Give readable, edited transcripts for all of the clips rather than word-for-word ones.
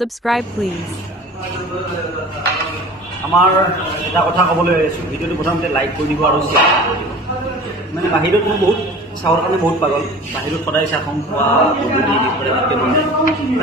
Subscribe please. আমাৰ এটা কথা ক'বলৈ আহিছোঁ, ভিডিঅ'টো প্ৰথমতে লাইক কৰি দিব আৰু শ্বেয়াৰ কৰি দিব। মানে বাহিৰত মই বহুত চাহৰ কাৰণে বহুত পাগল, বাহিৰত সদায় চাহখন খোৱা গধূলি ভালকৈ বনায়।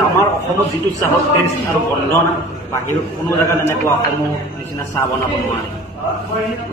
আমাৰ অসমত যিটো চাহৰ টেষ্ট আৰু গন্ধ না, বাহিৰত কোনো জেগাত এনেকুৱা অসমৰ নিচিনা চাহ বনাব নোৱাৰে।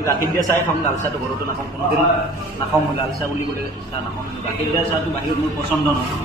গাখীৰ দিয়া চাহ খাওঁ, লাল চাহটো ঘৰতো নাখাওঁ, কোনোদিন নাখাওঁ। মই লাল চাহ বুলি ক'লে চাহ নাখাওঁ, গাখীৰ দিয়া চাহটো বাহিৰত মোৰ পচন্দ নহয়।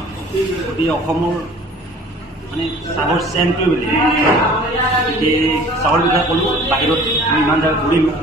গতিকে অসমৰ মানে চাহৰ চেণ্টটোৱে বুলি গতিকে চাহৰ বিষয়ে ক'লোঁ, বাহিৰত আমি ইমান জেগা ঘূৰিলোঁ।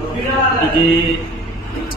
গতিকে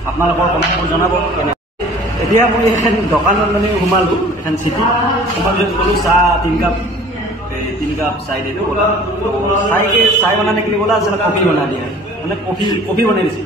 আপোনালোকৰ কমেণ্টবোৰ জনাব। এতিয়া মই এখন দোকানত মানে সোমালোঁ, এখন চিটিত সোমালোঁ, ক'লোঁ চাহ 3 কাপ চাই দিলোঁ বোলা। চাই বনানে কি বোলা আছিলে কফি বনাই দিয়ে, মানে কফি বনাই দিছে।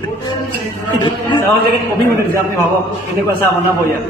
চাহৰ জেগাত কফি বনাই দিছে। আপুনি ভাবক কেনেকুৱা চাহ বনাব ইয়াত,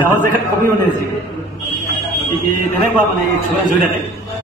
চাহৰ জেগাত কফি বনাই দিছে। গতিকে তেনেকুৱা মানে এক্সপিৰিয়েঞ্চ হৈ থাকে।